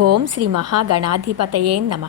ఓం శ్రీ మహాగణాధిపతయే నమ.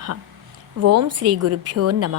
ఓం శ్రీ గురుభ్యో నమ.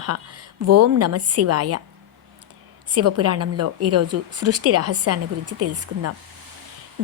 ఓం నమ శివాయ. శివపురాణంలో ఈరోజు సృష్టి రహస్యాన్ని గురించి తెలుసుకుందాం.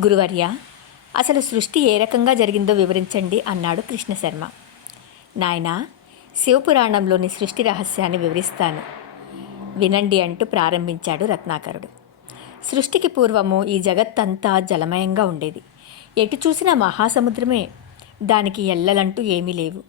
గురువర్య, అసలు సృష్టి ఏ రకంగా జరిగిందో వివరించండి అన్నాడు కృష్ణశర్మ. నాయనా, శివపురాణంలోని సృష్టి రహస్యాన్ని వివరిస్తాను వినండి అంటూ ప్రారంభించాడు రత్నాకరుడు. సృష్టికి పూర్వము ఈ జగత్తంతా జలమయంగా ఉండేది. ఎటు చూసినా మహాసముద్రమే. దానికి ఎల్లలంటూ ఏమీ లేవు.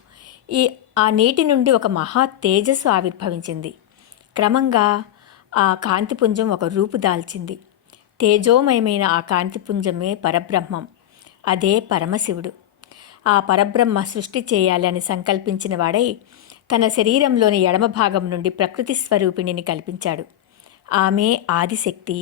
ఆ నీటి నుండి ఒక మహా తేజస్సు ఆవిర్భవించింది. క్రమంగా ఆ కాంతిపుంజం ఒక రూపు దాల్చింది. తేజోమయమైన ఆ కాంతిపుంజమే పరబ్రహ్మం. అదే పరమశివుడు. ఆ పరబ్రహ్మ సృష్టి చేయాలి అని సంకల్పించిన వాడై తన శరీరంలోని ఎడమ భాగం నుండి ప్రకృతి స్వరూపిణిని కల్పించాడు. ఆమె ఆదిశక్తి,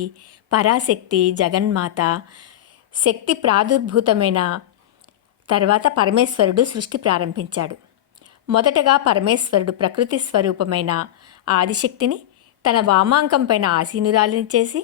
పరాశక్తి, జగన్మాత. శక్తి ప్రాదుర్భూతమైన తర్వాత పరమేశ్వరుడు సృష్టి ప్రారంభించాడు. మొదటగా పరమేశ్వరుడు ప్రకృతి స్వరూపమైన ఆదిశక్తిని తన వామాంకం పైన ఆసీనురాలిని చేసి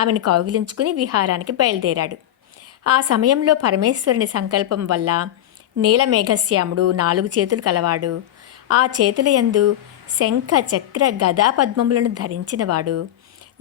ఆమెను కౌగిలించుకుని విహారానికి బయలుదేరాడు. ఆ సమయంలో పరమేశ్వరుని సంకల్పం వల్ల నీలమేఘశ్యాముడు 4 చేతులు కలవాడు. ఆ చేతుల యందు శంఖ, చక్ర, గదా పద్మములను ధరించినవాడు,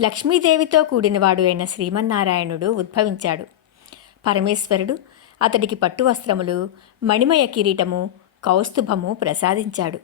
లక్ష్మీదేవితో కూడినవాడు అయిన శ్రీమన్నారాయణుడు ఉద్భవించాడు. పరమేశ్వరుడు అతడికి పట్టు వస్త్రములు, మణిమయ కిరీటము, కౌస్తుభము ప్రసాదించాడు.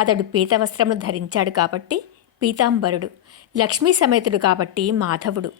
అతడు పీతవస్త్రము ధరించాడు కాబట్టి పీతాంబరుడు, లక్ష్మీ సమేతుడు కాబట్టి మాధవుడు,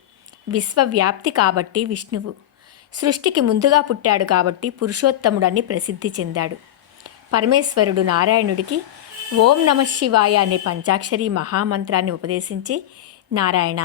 విశ్వవ్యాప్తి కాబట్టి విష్ణువు, సృష్టికి ముందుగా పుట్టాడు కాబట్టి పురుషోత్తముడని ప్రసిద్ధి చెందాడు. పరమేశ్వరుడు నారాయణుడికి ఓం నమః శివాయ అనే పంచాక్షరి మహామంత్రాన్ని ఉపదేశించి, నారాయణ,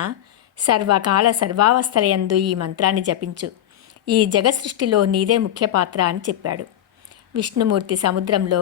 సర్వకాల సర్వావస్థలయందు ఈ మంత్రాన్ని జపించు. ఈ జగసృష్టిలో నీదే ముఖ్య పాత్ర అని చెప్పాడు. విష్ణుమూర్తి సముద్రంలో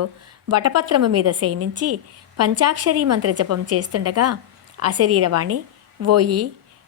వటపత్రము మీద శయనించి పంచాక్షరీ మంత్ర జపం చేస్తుండగా అశరీరవాణి, ఓయి,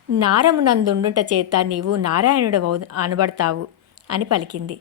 నారమునందుండుట చేత నీవు నారాయణుడు అనబడతావు అని పలికింది.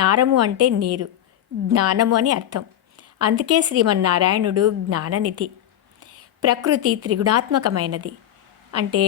నారము అంటే నీరు, జ్ఞానము అని అర్థం. అందుకే శ్రీమన్నారాయణుడు జ్ఞాననిధి. ప్రకృతి త్రిగుణాత్మకమైనది, అంటే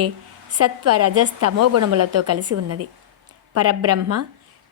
సత్వ, రజస్, తమో గుణములతో కలిసి ఉన్నది. పరబ్రహ్మ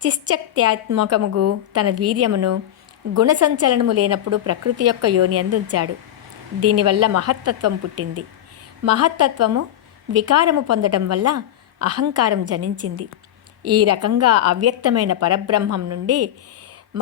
చిశ్చక్త్యాత్మకముగు తన వీర్యమును గుణసంచలనము లేనప్పుడు ప్రకృతి యొక్క యోని అందుంచాడు. దీనివల్ల మహత్తత్వం పుట్టింది. మహత్తత్వము వికారము పొందడం వల్ల అహంకారం జనించింది. ఈ రకంగా అవ్యక్తమైన పరబ్రహ్మం నుండి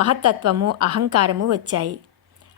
మహత్తత్వము, అహంకారము వచ్చాయి.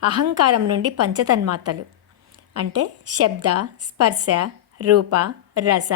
అహంకారం నుండి పంచతన్మాత్రలు, అంటే శబ్ద, స్పర్శ, రూప, రస,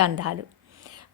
గంధాలు.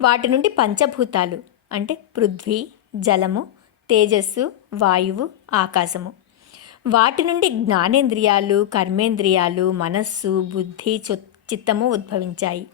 వాటి నుండి పంచభూతాలు, అంటే పృథ్వీ, జలము, తేజస్సు, వాయువు, ఆకాశము. వాటి నుండి జ్ఞానేంద్రియాలు, కర్మేంద్రియాలు, మనస్సు, బుద్ధి, చిత్తము ఉద్భవించాయి.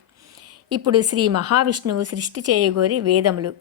ఇప్పుడు శ్రీ మహావిష్ణువు సృష్టి చేయగోరి వేదములు,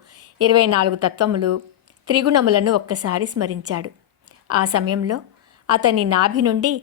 24 తత్వములు, త్రిగుణములను ఒక్కసారి స్మరించాడు. ఆ సమయంలో అతని నాభి నుండి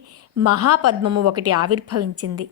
మహాపద్మము ఒకటి ఆవిర్భవించింది.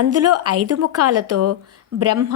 అందులో 5 ముఖాలతో బ్రహ్మ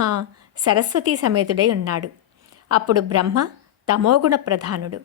సరస్వతీ సమేతుడై ఉన్నాడు. అప్పుడు బ్రహ్మ తమోగుణ ప్రధానుడు.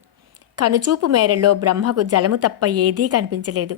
కనుచూపు మేరలో బ్రహ్మకు జలము తప్ప ఏదీ కనిపించలేదు.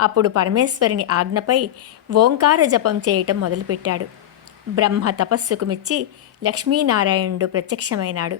అప్పుడు పరమేశ్వరుని ఆజ్ఞపై ఓంకార జపం చేయటం మొదలుపెట్టాడు. బ్రహ్మ తపస్సుకు మెచ్చి లక్ష్మీనారాయణుడు ప్రత్యక్షమైనాడు.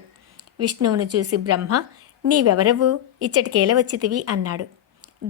విష్ణువును చూసి బ్రహ్మ, నీవెవరవు, ఇచ్చటికేల వచ్చితివి అన్నాడు.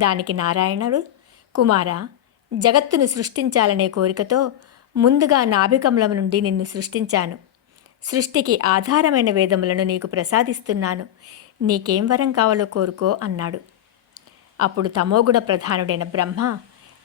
దానికి నారాయణుడు, కుమారా, జగత్తును సృష్టించాలనే కోరికతో ముందుగా నాభికమలం నుండి నిన్ను సృష్టించాను. సృష్టికి ఆధారమైన వేదములను నీకు ప్రసాదిస్తున్నాను. నీకేం వరం కావాలో కోరుకో అన్నాడు. అప్పుడు తమోగుణ ప్రధానుడైన బ్రహ్మ,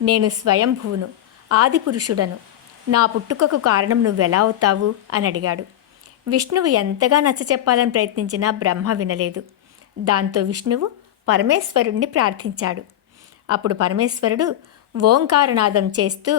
నేను స్వయంభువును, ఆదిపురుషుడను. నా పుట్టుకకు కారణం నువ్వెలా అవుతావు అని అడిగాడు. విష్ణువు ఎంతగా నచ్చచెప్పాలని ప్రయత్నించినా బ్రహ్మ వినలేదు. దాంతో విష్ణువు పరమేశ్వరుణ్ణి ప్రార్థించాడు. అప్పుడు పరమేశ్వరుడు ఓంకారనాదం చేస్తూ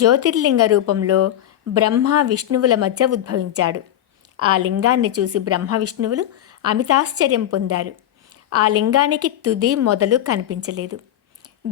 జ్యోతిర్లింగ రూపంలో బ్రహ్మ, విష్ణువుల మధ్య ఉద్భవించాడు. ఆ లింగాన్ని చూసి బ్రహ్మ, విష్ణువులు అమితాశ్చర్యం పొందారు. ఆ లింగానికి తుది మొదలు కనిపించలేదు.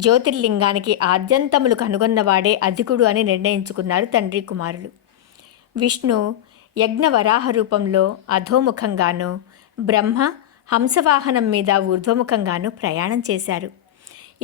జ్యోతిర్లింగానికి ఆద్యంతములు కనుగొన్నవాడే అధికుడు అని నిర్ణయించుకున్నారు తండ్రి కుమారులు. విష్ణు యజ్ఞవరాహ రూపంలో అధోముఖంగానూ, బ్రహ్మ హంసవాహనం మీద ఊర్ధ్వముఖంగానూ ప్రయాణం చేశారు.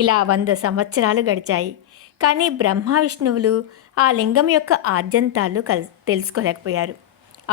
ఇలా 100 సంవత్సరాలు గడిచాయి. కానీ బ్రహ్మ, విష్ణువులు ఆ లింగం యొక్క ఆద్యంతాలు తెలుసుకోలేకపోయారు.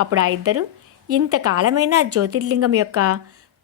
అప్పుడు ఆ ఇద్దరు, ఇంతకాలమైన జ్యోతిర్లింగం యొక్క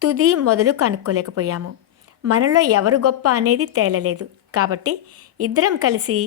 తుది మొదలు కనుక్కోలేకపోయాము. మనలో ఎవరు గొప్ప అనేది తేలలేదు. కాబట్టి ఇద్దరం కలిసి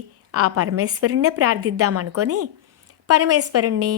ఆ పరమేశ్వరుణ్ణే ప్రార్థిద్దామనుకొని పరమేశ్వరుణ్ణి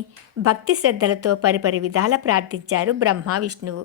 భక్తి శ్రద్ధలతో పరిపరి విధాల ప్రార్థించారు బ్రహ్మ విష్ణువు.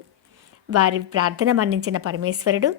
వారి ప్రార్థన మన్నించిన పరమేశ్వరుడు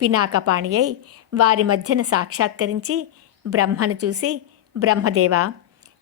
పినాకపాణి అయి వారి మధ్యన సాక్షాత్కరించి బ్రహ్మను చూసి, బ్రహ్మదేవా,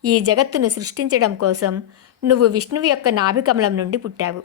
ఈ జగత్తును సృష్టించడం కోసం నువ్వు విష్ణువు యొక్క నాభికమలం నుండి పుట్టావు.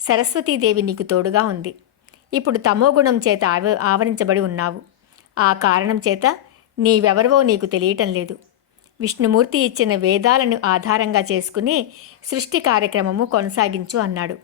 సరస్వతీదేవి నీకు తోడుగా ఉంది. ఇప్పుడు తమోగుణం చేత ఆవరించబడి ఉన్నావు. ఆ కారణం చేత నీవెవరవో నీకు తెలియటం లేదు. విష్ణుమూర్తి ఇచ్చిన వేదాలను ఆధారంగా చేసుకుని సృష్టి కార్యక్రమము కొనసాగించు అన్నాడు.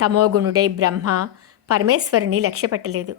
తమోగుణుడై బ్రహ్మ పరమేశ్వరుని లక్ష్యపెట్టలేదు.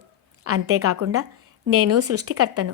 అంతేకాకుండా నేను సృష్టికర్తను,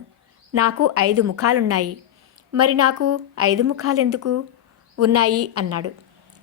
నాకు 5 ముఖాలున్నాయి, మరి నాకు 5 ముఖాలెందుకు ఉన్నాయి అన్నాడు.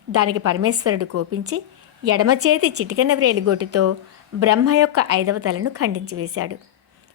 దానికి పరమేశ్వరుడు కోపించి ఎడమ చేతి చిటికెన వ్రేలిగోటితో బ్రహ్మ యొక్క 5వ తలను ఖండించి వేశాడు.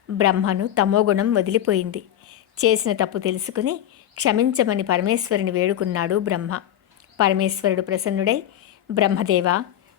బ్రహ్మను తమోగుణం వదిలిపోయింది. చేసిన తప్పు తెలుసుకుని క్షమించమని పరమేశ్వరుని వేడుకున్నాడు బ్రహ్మ. పరమేశ్వరుడు ప్రసన్నుడై, బ్రహ్మదేవా,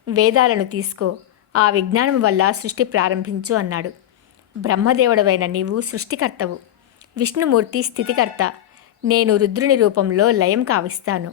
వేదాలను తీసుకో, ఆ విజ్ఞానం వల్ల సృష్టి ప్రారంభించు అన్నాడు. బ్రహ్మదేవుడవైన నీవు సృష్టికర్తవు, విష్ణుమూర్తి స్థితికర్త. నేను రుద్రుని రూపంలో లయం కావిస్తాను.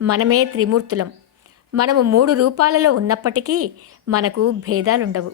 మనమే త్రిమూర్తులం. మనము 3 రూపాలలో ఉన్నప్పటికీ మనకు భేదాలుండవు.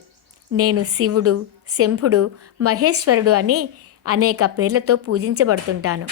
నేను శివుడు, శంభుడు, మహేశ్వరుడు అని అనేక పేర్లతో పూజించబడుతుంటాను.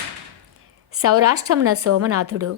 సౌరాష్ట్రమున సోమనాథుడు,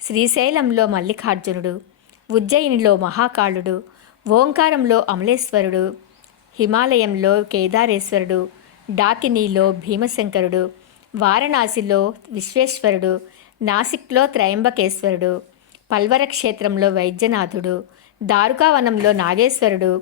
శ్రీశైలంలో మల్లికార్జునుడు, ఉజ్జయినిలో మహాకాళుడు, ఓంకారంలో అమలేశ్వరుడు, హిమాలయంలో కేదారేశ్వరుడు, డాకినీలో భీమశంకరుడు, వారణాసిలో విశ్వేశ్వరుడు, నాసిక్లో త్రయంబకేశ్వరుడు, పల్వర క్షేత్రంలో వైద్యనాథుడు, దారుకావనంలో నాగేశ్వరుడు,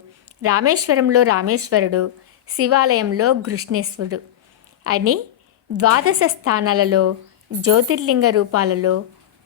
రామేశ్వరంలో రామేశ్వరుడు, శివాలయంలో కృష్ణేశ్వరుడు అని 12 స్థానాలలో జ్యోతిర్లింగ రూపాలలో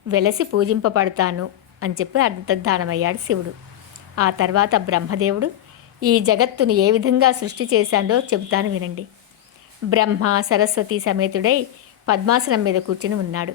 వెలసి పూజింపబడతాను అని చెప్పి అంతర్ధానమయ్యాడు శివుడు. ఆ తర్వాత బ్రహ్మదేవుడు ఈ జగత్తును ఏ విధంగా సృష్టి చేశాడో చెబుతాను వినండి. బ్రహ్మ సరస్వతి సమేతుడై పద్మాసనం మీద కూర్చుని ఉన్నాడు.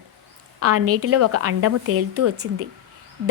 ఆ నీటిలో ఒక అండము తేలుతూ వచ్చింది.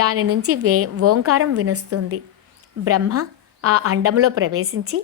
దాని నుంచి ఓంకారం వినొస్తుంది. బ్రహ్మ ఆ అండములో ప్రవేశించి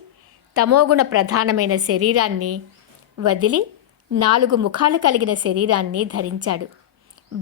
తమోగుణ ప్రధానమైన శరీరాన్ని వదిలి 4 ముఖాలు కలిగిన శరీరాన్ని ధరించాడు.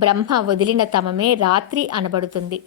బ్రహ్మ వదిలిన తమమే రాత్రి అనబడుతుంది.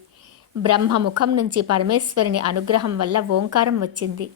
బ్రహ్మ ముఖం నుంచి పరమేశ్వరుని అనుగ్రహం వల్ల ఓంకారం వచ్చింది.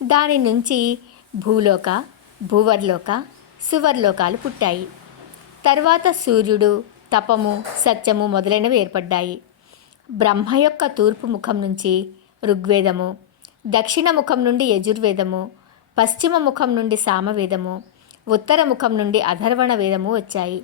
దాని నుంచి భూలోక, భూవర్లోక, సువర్లోకాలు పుట్టాయి. తర్వాత సూర్యుడు, తపము, సత్యము మొదలైనవి ఏర్పడ్డాయి. బ్రహ్మ యొక్క తూర్పు ముఖం నుంచి ఋగ్వేదము, దక్షిణ ముఖం నుండి యజుర్వేదము, పశ్చిమ ముఖం నుండి సామవేదము, ఉత్తర ముఖం నుండి అధర్వణ వేదము వచ్చాయి.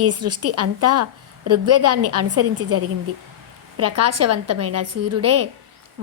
ఈ సృష్టి అంతా ఋగ్వేదాన్ని అనుసరించి జరిగింది. ప్రకాశవంతమైన సూర్యుడే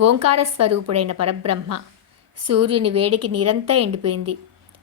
ఓంకార స్వరూపుడైన పరబ్రహ్మ. సూర్యుని వేడికి నీరంతా ఎండిపోయింది.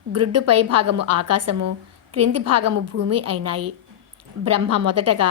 గ్రుడ్డు పై భాగము ఆకాశము, క్రింది భాగము భూమి అయినాయి. బ్రహ్మ మొదటగా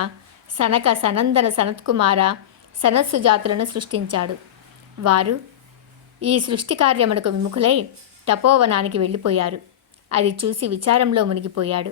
సనక, సనందన, సనత్కుమార, సనత్సుజాతులను సృష్టించాడు. వారు ఈ సృష్టి కార్యమునకు విముఖులై తపోవనానికి వెళ్ళిపోయారు. అది చూసి విచారంలో మునిగిపోయాడు.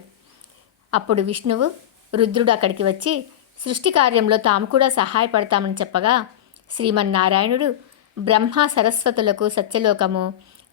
అప్పుడు విష్ణువు, రుద్రుడు అక్కడికి వచ్చి సృష్టి కార్యంలో తాము కూడా సహాయపడతామని చెప్పగా శ్రీమన్నారాయణుడు బ్రహ్మ సరస్వతులకు సత్యలోకము,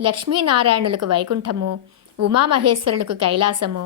లక్ష్మీనారాయణులకు వైకుంఠము, ఉమామహేశ్వరులకు కైలాసము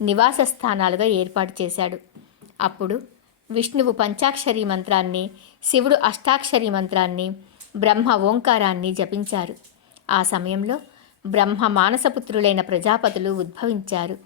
నివాస స్థానాలుగా ఏర్పాటు చేశాడు. అప్పుడు విష్ణువు పంచాక్షరీ మంత్రాన్ని, శివుడు అష్టాక్షరీ మంత్రాన్ని, బ్రహ్మ ఓంకారాన్ని జపించారు. ఆ సమయంలో బ్రహ్మ మానసపుత్రులైన ప్రజాపతులు ఉద్భవించారు.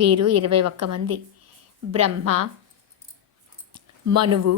వీరు 21 మంది. బ్రహ్మ, మనువు,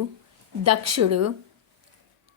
దక్షుడు,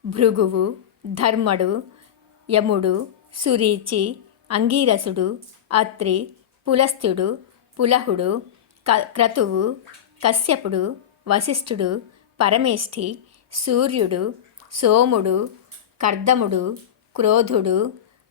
భృగువు, ధర్మడు, యముడు, సురీచి, అంగీరసుడు, అత్రి, పులస్త్యుడు, పులహుడు, క్రతువు, కశ్యపుడు, వశిష్ఠుడు, పరమేష్ఠి, సూర్యుడు, సోముడు, కర్దముడు, క్రోధుడు,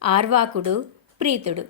ఆర్వాకుడు, ప్రీతుడు.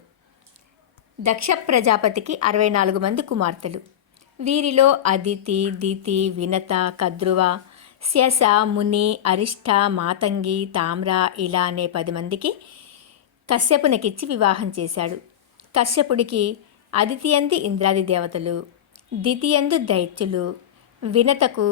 దక్ష ప్రజాపతికి 64 మంది కుమార్తెలు. వీరిలో అదితి, దితి, వినత, కద్రువ, శశ, ముని, అరిష్ట, మాతంగి, తామ్ర ఇలా అనే 10 మందికి కశ్యపునికిచ్చి వివాహం చేశాడు. కశ్యపుడికి అదితియందు ఇంద్రాది దేవతలు, దితియందు దైత్యులు, వినతకు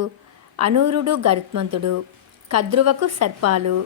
అనూరుడు గరుత్మంతుడు, కద్రువకు సర్పాలు,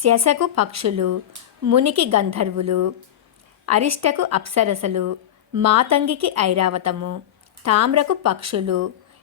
శశకు పక్షులు, మునికి గంధర్వులు, అరిష్టకు అప్సరసలు, మాతంగికి ఐరావతము, తామ్రకు పక్షులు,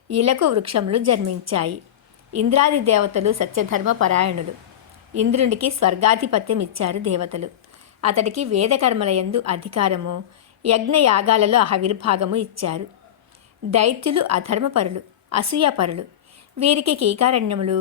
ఇలకు వృక్షములు జన్మించాయి. ఇంద్రాది దేవతలు సత్యధర్మ పరాయణులు. ఇంద్రునికి స్వర్గాధిపత్యం ఇచ్చారు దేవతలు. అతడికి వేదకర్మలయందు అధికారము, యజ్ఞయాగాలలో ఆవిర్భాగము ఇచ్చారు. దైత్యులు అధర్మపరులు, అసూయపరులు. వీరికి కీకారణ్యములు,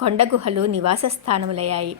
కొండగుహలు నివాస స్థానములయ్యాయి.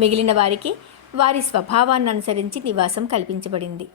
మిగిలిన వారికి వారి స్వభావాన్ని అనుసరించి నివాసం కల్పించబడింది.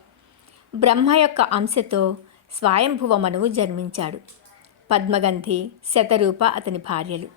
బ్రహ్మ యొక్క అంశతో స్వయంభువ మనువు జన్మించాడు. పద్మగంధి, శతరూప అతని భార్యలు.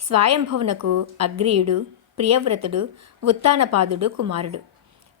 స్వయంభువునకు అగ్రీయుడు, ప్రియవ్రతుడు, ఉత్తానపాదుడు కుమారుడు.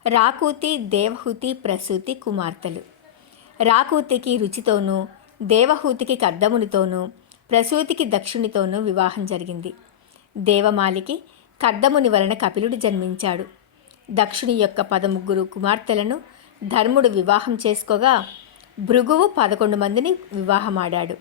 రాకూతి, దేవహూతి, ప్రసూతి కుమార్తెలు. రాకూతికి రుచితోనూ, దేవహూతికి కర్దమునితోనూ, ప్రసూతికి దక్షునితోనూ వివాహం జరిగింది. దేవమాలికి కర్దముని వలన కపిలుడు జన్మించాడు. దక్షుని యొక్క 13 కుమార్తెలను ధర్ముడు వివాహం చేసుకోగా భృగువు 11 మందిని వివాహమాడాడు.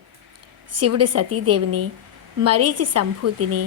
శివుడు సతీదేవిని, మరీచి సంభూతిని,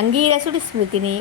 అంగీరసుడు స్మృతిని,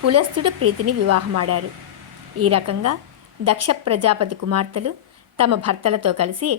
పులస్తుడు ప్రీతిని వివాహమాడారు. ఈ రకంగా దక్ష ప్రజాపతి కుమార్తెలు తమ భర్తలతో కలిసి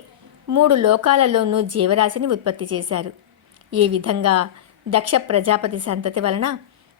3 లోకాలలోనూ జీవరాశిని ఉత్పత్తి చేశారు. ఈ విధంగా దక్ష ప్రజాపతి సంతతి వలన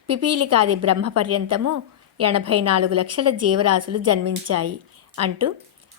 పిపీలికాది బ్రహ్మ పర్యంతము 84 లక్షల జీవరాశులు జన్మించాయి అంటూ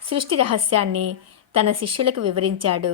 సృష్టి రహస్యాన్ని తన శిష్యులకు వివరించాడు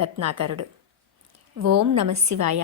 రత్నాకరుడు. ఓం నమః శివాయ.